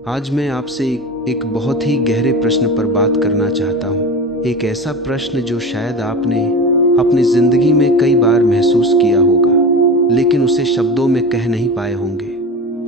आज मैं आपसे एक बहुत ही गहरे प्रश्न पर बात करना चाहता हूँ। एक ऐसा प्रश्न जो शायद आपने अपनी ज़िंदगी में कई बार महसूस किया होगा, लेकिन उसे शब्दों में कह नहीं पाए होंगे।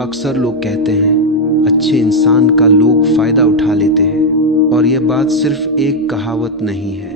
अक्सर लोग कहते हैं, अच्छे इंसान का लोग फ़ायदा उठा लेते हैं, और यह बात सिर्फ एक कहावत नहीं है,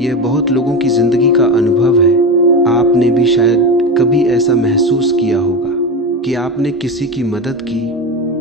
यह बहुत लोगों की ज़िंदगी का अनुभव है। आपने भी शायद कभी ऐसा महसूस किया होगा कि आपने किसी की मदद की,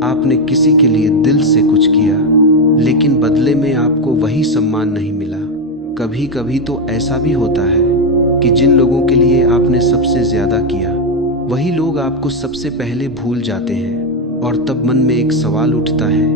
आपने किसी के लिए दिल से कुछ किया, लेकिन बदले में आपको वही सम्मान नहीं मिला। कभी कभी तो ऐसा भी होता है कि जिन लोगों के लिए आपने सबसे ज़्यादा किया, वही लोग आपको सबसे पहले भूल जाते हैं। और तब मन में एक सवाल उठता है,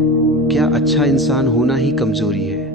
क्या अच्छा इंसान होना ही कमज़ोरी है?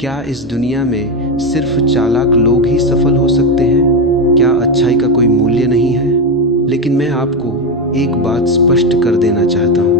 क्या इस दुनिया में सिर्फ चालाक लोग ही सफल हो सकते हैं? क्या अच्छाई का कोई मूल्य नहीं है? लेकिन मैं आपको एक बात स्पष्ट कर देना चाहता हूँ,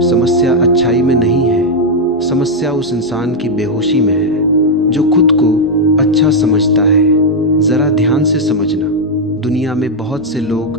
समस्या अच्छाई में नहीं है, समस्या उस इंसान की बेहोशी में है जो खुद को अच्छा समझता है। ज़रा ध्यान से समझना, दुनिया में बहुत से लोग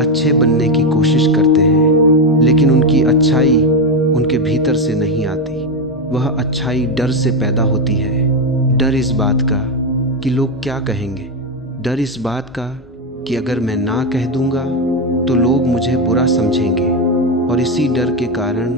अच्छे बनने की कोशिश करते हैं, लेकिन उनकी अच्छाई उनके भीतर से नहीं आती। वह अच्छाई डर से पैदा होती है। डर इस बात का कि लोग क्या कहेंगे, डर इस बात का कि अगर मैं ना कह दूंगा तो लोग मुझे बुरा समझेंगे। और इसी डर के कारण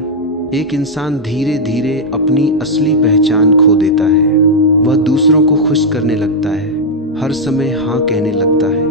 एक इंसान धीरे धीरे अपनी असली पहचान खो देता है। वह दूसरों को खुश करने लगता है, हर समय हाँ कहने लगता है,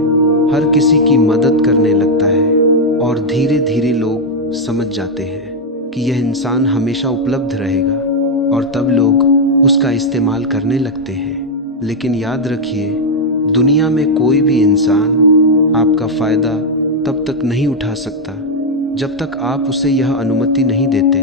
हर किसी की मदद करने लगता है, और धीरे धीरे लोग समझ जाते हैं कि यह इंसान हमेशा उपलब्ध रहेगा, और तब लोग उसका इस्तेमाल करने लगते हैं। लेकिन याद रखिए, दुनिया में कोई भी इंसान आपका फ़ायदा तब तक नहीं उठा सकता जब तक आप उसे यह अनुमति नहीं देते।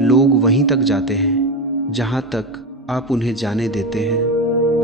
लोग वहीं तक जाते हैं जहां तक आप उन्हें जाने देते हैं।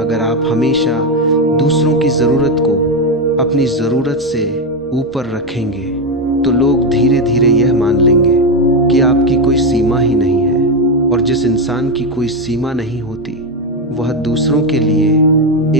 अगर आप हमेशा दूसरों की ज़रूरत को अपनी ज़रूरत से ऊपर रखेंगे तो लोग धीरे धीरे यह मान लेंगे कि आपकी कोई सीमा ही नहीं है। और जिस इंसान की कोई सीमा नहीं होती, वह दूसरों के लिए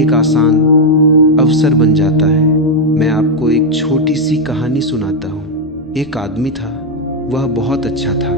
एक आसान अवसर बन जाता है। मैं आपको एक छोटी सी कहानी सुनाता हूँ। एक आदमी था, वह बहुत अच्छा था।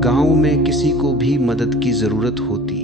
गांव में किसी को भी मदद की ज़रूरत होती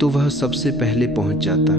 तो वह सबसे पहले पहुंच जाता।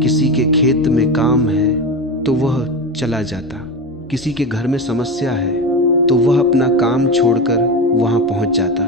किसी के खेत में काम है तो वह चला जाता। किसी के घर में समस्या है तो वह अपना काम छोड़कर वहां पहुंच जाता।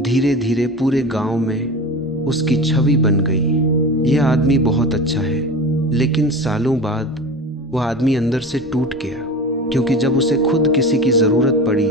धीरे धीरे पूरे गांव में उसकी छवि बन गई। यह आदमी बहुत अच्छा है, लेकिन सालों बाद वह आदमी अंदर से टूट गया, क्योंकि जब उसे खुद किसी की ज़रूरत पड़ी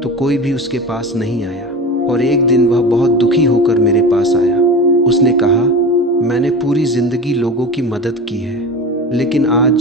तो कोई भी उसके पास नहीं आया। और एक दिन वह बहुत दुखी होकर मेरे पास आया। उसने कहा, मैंने पूरी ज़िंदगी लोगों की मदद की है, लेकिन आज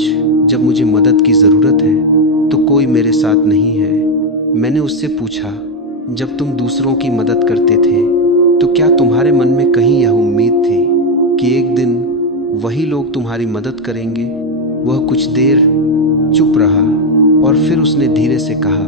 जब मुझे मदद की ज़रूरत है तो कोई मेरे साथ नहीं है। मैंने उससे पूछा, जब तुम दूसरों की मदद करते थे तो क्या तुम्हारे मन में कहीं यह उम्मीद थी कि एक दिन वही लोग तुम्हारी मदद करेंगे? वह कुछ देर चुप रहा और फिर उसने धीरे से कहा,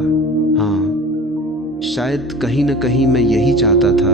हाँ, शायद कहीं न कहीं मैं यही चाहता था।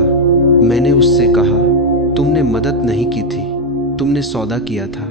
मैंने उससे कहा, तुमने मदद नहीं की थी, तुमने सौदा किया था।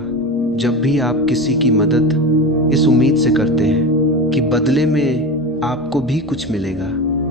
जब भी आप किसी की मदद इस उम्मीद से करते हैं कि बदले में आपको भी कुछ मिलेगा,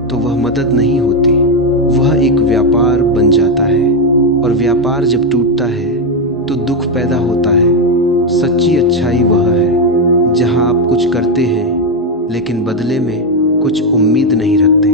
तो वह मदद नहीं होती, वह एक व्यापार बन जाता है। और व्यापार जब टूटता है तो दुख पैदा होता है। सच्ची अच्छाई वह है जहां आप कुछ करते हैं लेकिन बदले में कुछ उम्मीद नहीं रखते।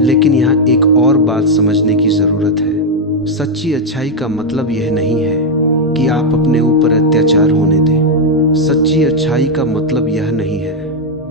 लेकिन यहाँ एक और बात समझने की ज़रूरत है। सच्ची अच्छाई का मतलब यह नहीं है कि आप अपने ऊपर अत्याचार होने दें। सच्ची अच्छाई का मतलब यह नहीं है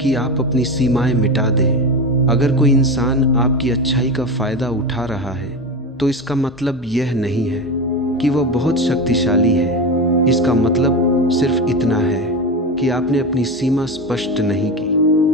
कि आप अपनी सीमाएं मिटा दें। अगर कोई इंसान आपकी अच्छाई का फ़ायदा उठा रहा है तो इसका मतलब यह नहीं है कि वह बहुत शक्तिशाली है। इसका मतलब सिर्फ इतना है कि आपने अपनी सीमा स्पष्ट नहीं की।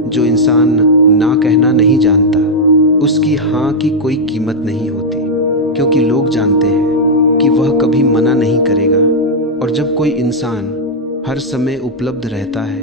जो इंसान ना कहना नहीं जानता, उसकी हाँ की कोई कीमत नहीं होती, क्योंकि लोग जानते हैं कि वह कभी मना नहीं करेगा। और जब कोई इंसान हर समय उपलब्ध रहता है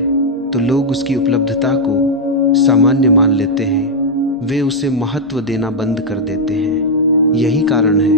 तो लोग उसकी उपलब्धता को सामान्य मान लेते हैं। वे उसे महत्व देना बंद कर देते हैं। यही कारण है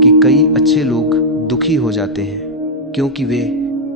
कि कई अच्छे लोग दुखी हो जाते हैं, क्योंकि वे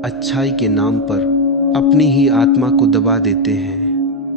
अच्छाई के नाम पर अपनी ही आत्मा को दबा देते हैं।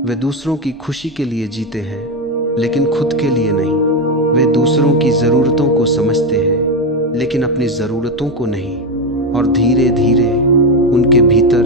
वे दूसरों की खुशी के लिए जीते हैं, लेकिन खुद के लिए नहीं। वे दूसरों की ज़रूरतों को समझते हैं लेकिन अपनी ज़रूरतों को नहीं, और धीरे धीरे उनके भीतर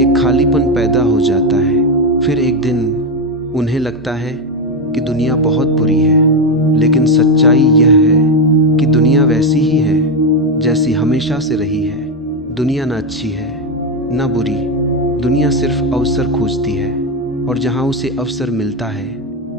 एक खालीपन पैदा हो जाता है। फिर एक दिन उन्हें लगता है कि दुनिया बहुत बुरी है, लेकिन सच्चाई यह है कि दुनिया वैसी ही है जैसी हमेशा से रही है। दुनिया न अच्छी है न बुरी, दुनिया सिर्फ अवसर खोजती है, और जहाँ उसे अवसर मिलता है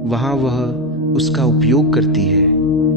वहाँ वह उसका उपयोग करती है।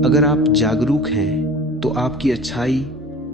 अगर आप जागरूक हैं तो आपकी अच्छाई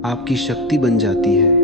आपकी शक्ति बन जाती है,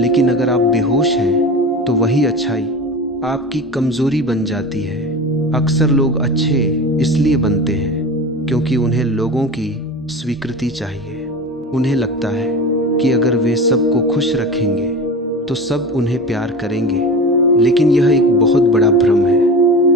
लेकिन अगर आप बेहोश हैं तो वही अच्छाई आपकी कमजोरी बन जाती है। अक्सर लोग अच्छे इसलिए बनते हैं क्योंकि उन्हें लोगों की स्वीकृति चाहिए। उन्हें लगता है कि अगर वे सबको खुश रखेंगे तो सब उन्हें प्यार करेंगे, लेकिन यह एक बहुत बड़ा भ्रम है।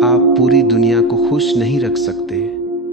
आप पूरी दुनिया को खुश नहीं रख सकते,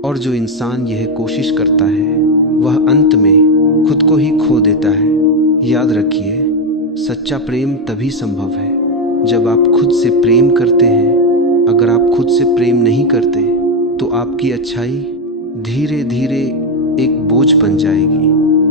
और जो इंसान यह कोशिश करता है वह अंत में खुद को ही खो देता है। याद रखिए, सच्चा प्रेम तभी संभव है जब आप खुद से प्रेम करते हैं। अगर आप खुद से प्रेम नहीं करते तो आपकी अच्छाई धीरे धीरे एक बोझ बन जाएगी,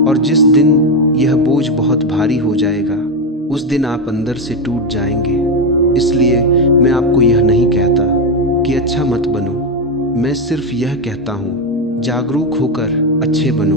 और जिस दिन यह बोझ बहुत भारी हो जाएगा उस दिन आप अंदर से टूट जाएंगे। इसलिए मैं आपको यह नहीं कहता कि अच्छा मत बनो, मैं सिर्फ यह कहता हूँ जागरूक होकर अच्छे बनो।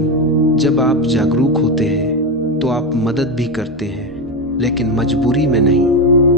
जब आप जागरूक होते हैं तो आप मदद भी करते हैं लेकिन मजबूरी में नहीं।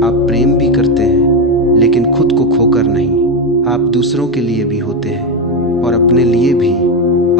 आप प्रेम भी करते हैं लेकिन खुद को खोकर नहीं। आप दूसरों के लिए भी होते हैं और अपने लिए भी।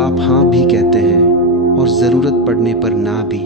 आप हाँ भी कहते हैं और ज़रूरत पड़ने पर ना भी।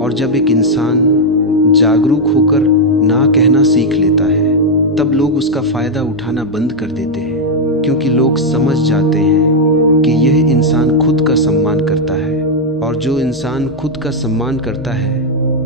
और जब एक इंसान जागरूक होकर ना कहना सीख लेता है तब लोग उसका फ़ायदा उठाना बंद कर देते हैं, क्योंकि लोग समझ जाते हैं कि यह इंसान खुद का सम्मान करता है, और जो इंसान खुद का सम्मान करता है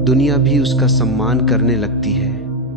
दुनिया भी उसका सम्मान करने लगती है।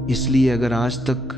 इसलिए अगर आज तक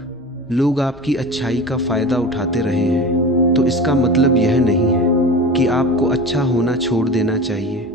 लोग आपकी अच्छाई का फ़ायदा उठाते रहे हैं तो इसका मतलब यह नहीं है कि आपको अच्छा होना छोड़ देना चाहिए।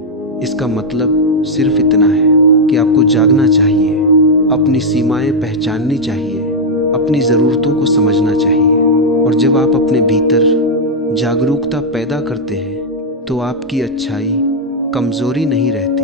इसका मतलब सिर्फ इतना है कि आपको जागना चाहिए, अपनी सीमाएं पहचाननी चाहिए, अपनी ज़रूरतों को समझना चाहिए। और जब आप अपने भीतर जागरूकता पैदा करते हैं तो आपकी अच्छाई कमज़ोरी नहीं रहती,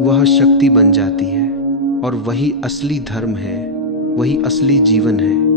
वह शक्ति बन जाती है। और वही असली धर्म है, वही असली जीवन है।